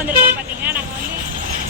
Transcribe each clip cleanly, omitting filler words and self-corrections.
வந்திருக்கோம் பார்த்தீங்கன்னா நாங்கள் வந்து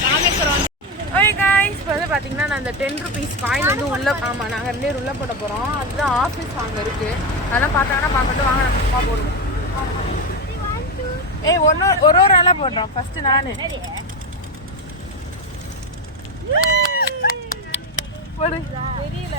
ராமேஸ்வரம் வந்து ஓகே காய்ஸ் இப்போ வந்து பார்த்தீங்கன்னா நான் அந்த 10 rupees காயின் வந்து உள்ளே ஆமாம் நாங்கள் 2 உள்ளே போட போகிறோம். அதுதான் ஆஃபீஸ் அங்கே இருக்குது. அதெல்லாம் பார்த்தாங்கன்னா பார்க்கட்டும் வாங்க நம்ம சும்மா போடுவோம். ஏய் ஒரு ஆளாக போடுறோம். ஃபஸ்ட்டு நான் போடு தெரியல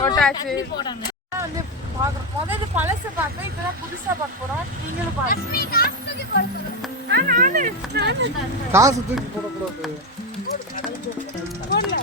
போட்டாச்சு வந்து பார்க்குறோம். முதல்ல பழசை பார்த்தோம், இப்போதான் புதுசாக பார்க்க போகிறோம். நீங்களும் பாருங்க. காசு தூக்கி போடக்கூடாது. போடல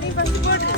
நீ ஃபஸ்ட் போடு.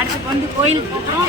அடுத்து வந்து கோயிலுக்கு போகிறோம்.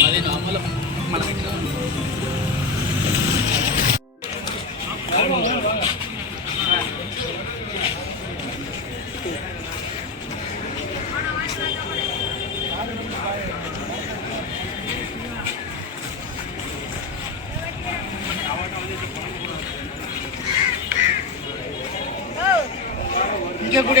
கூட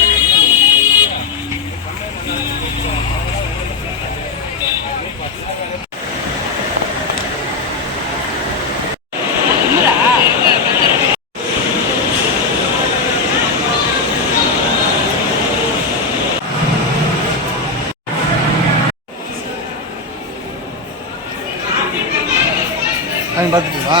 பார்த்துட்டுவா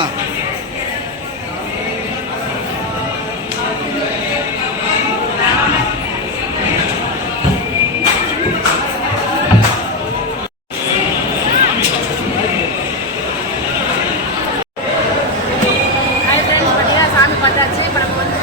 சாமி பார்த்தாச்சு. இப்போ நம்ம வந்து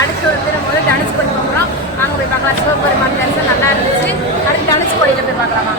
அடுத்து வந்து நம்ம வந்து தனுஷ் கோயில் போகிறோம். அங்கே போய் பார்க்கலாம். சிவபெருமான் தரிசனம் நல்லா இருந்துச்சு. அடுத்து தனுஷ் கோயிலில் போய் பார்க்கலாமா?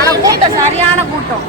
ஆனால் கூட்டம் சரியான கூட்டம்.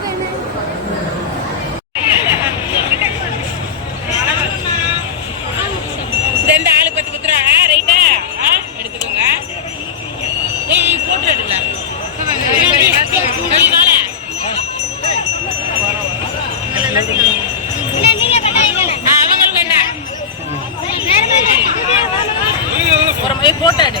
போட்டாடு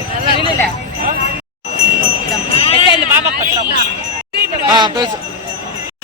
இந்த பாப்பா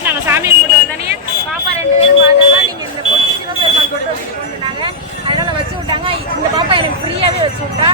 நாங்கள் சாமி கும்பிட்டு வந்தானே பாப்பா 2 பேரும் பார்த்தா நீங்கள் இந்த கொட்டு சிவபெருமான் கொட்டு கொண்டுனாங்க. அதனால வச்சு விட்டாங்க. இந்த பாப்பா எனக்கு ஃப்ரீயாகவே வச்சு விட்டா.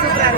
சூப்பராக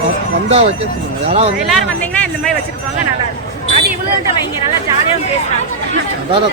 இருக்கும். எல்லாரும் வந்தீங்கன்னா இந்த மாதிரி வச்சுருப்பாங்க. நல்லா இருக்கும். வந்து இவ்வளோ வைங்க நல்லா ஜாலியாகவும் பேசுறாங்க. அதான்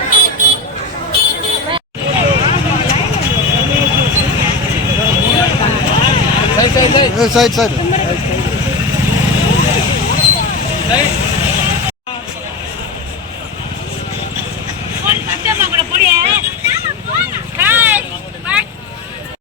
சைட் சைட்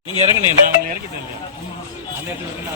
நீங்க இறங்குனே நான் இறக்கிட்டேன் அந்த இடத்துல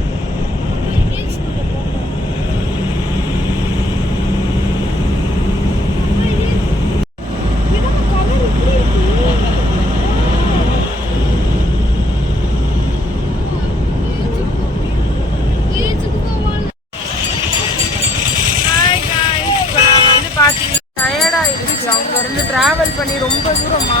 அங்கிருந்து டிராவல் பண்ணி ரொம்ப தூரமா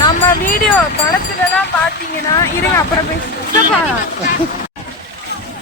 நம்ம வீடியோ படத்துலலாம் பார்த்தீங்கன்னா இருங்க அப்புறம் பேசுப்பா.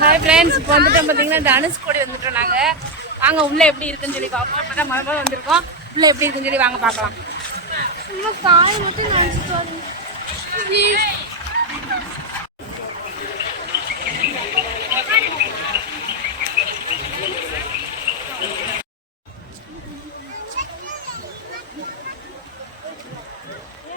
ஹாய் ஃப்ரெண்ட்ஸ், இப்போ வந்துட்டு பார்த்தீங்கன்னா தனுஷ்கோடி வந்துட்டோம் நாங்கள். வாங்க உள்ள எப்படி இருக்குன்னு சொல்லி பார்ப்போம். இப்போ தான் மறுபடியும் வந்திருக்கோம். உள்ள எப்படி இருக்குன்னு சொல்லி வாங்க பார்க்கலாம். சும்மா காய் மட்டும் நினைச்சிட்டு வரணும்.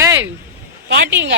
ஏய் காட்டிங்க.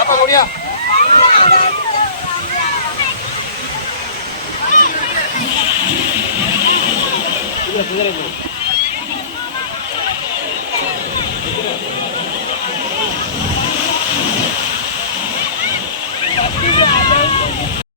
அப்பா கூடியா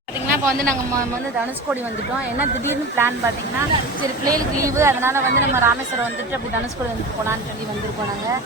பார்த்தீங்கன்னா இப்போ வந்து நாங்கள் வந்து தனுஷ்கோடி வந்துட்டோம். என்ன திடீர்னு பிளான் பார்த்தீங்கன்னா சரி பிள்ளைகளுக்கு லீவு, அதனால் வந்து நம்ம ராமேஸ்வரம் வந்துட்டு அப்படி தனுஷ்கோடி வந்துட்டு போகலான்னு சொல்லி வந்திருக்கோம். நாங்கள்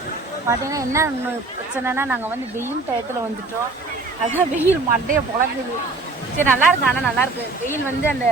பார்த்தீங்கன்னா என்ன பிரச்சனைனா நாங்கள் வந்து வெயில் டயத்தில் வந்துட்டோம். அதுதான் வெயில் மண்டையை பொழக்குது. சரி நல்லா இருக்கு, ஆனால் நல்லாயிருக்கு. வெயில் வந்து அந்த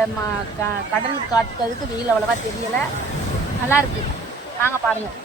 கடல் காற்றுக்கு அதுக்கு வெயில் அவ்வளோவா தெரியலை, நல்லாயிருக்கு. வாங்க பாருங்கள்.